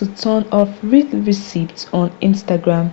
to turn off read receipts on Instagram.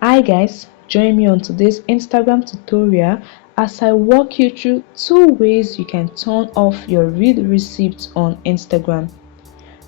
Hi guys, join me on today's Instagram tutorial as I walk you through 2 ways you can turn off your read receipts on Instagram.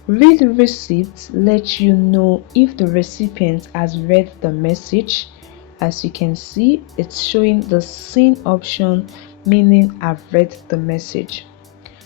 Read receipts let you know if the recipient has read the message. As you can see, it's showing the seen option, meaning I've read the message.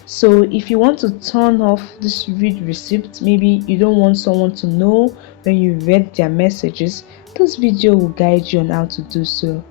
So if you want to turn off this read receipt, maybe you don't want someone to know when you read their messages, this video will guide you on how to do so.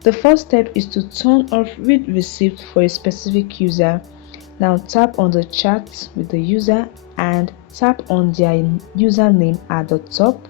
The first step is to turn off read receipt for a specific user. Now tap on the chat with the user and tap on their username at the top.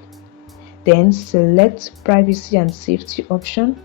Then select privacy and safety option.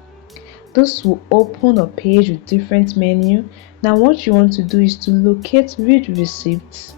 This will open a page with different menu. Now what you want to do is to locate read receipts,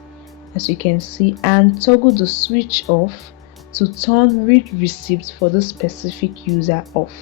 as you can see, and toggle the switch off to turn read receipts for the specific user off.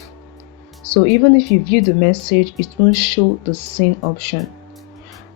So even if you view the message, it won't show the seen option.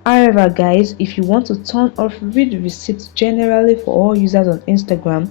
However guys, if you want to turn off read receipts generally for all users on Instagram,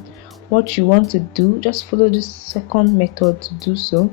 what you want to do, just follow this second method to do so.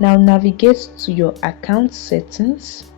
Now navigate to your account settings,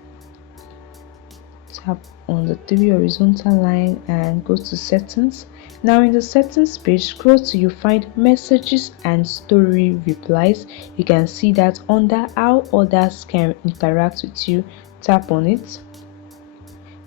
tap on the 3 horizontal line and go to settings. Now in the settings page, scroll till you find messages and story replies. You can see that under how others can interact with you, tap on it.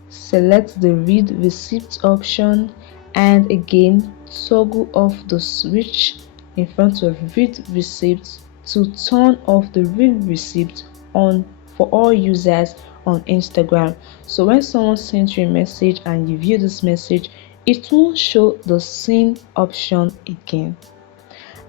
Select the read receipt option and again toggle off the switch in front of read receipt to turn off the read receipt on for all users on Instagram. So when someone sends you a message and you view this message, it won't show the seen option again.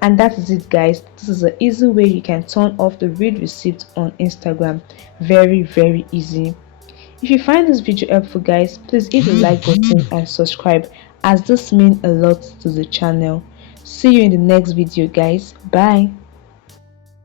And that is it guys. This is an easy way you can turn off the read receipt on Instagram. Very easy. If you find this video helpful guys, please hit the like button and subscribe, as this means a lot to the channel. See you in the next video guys. Bye.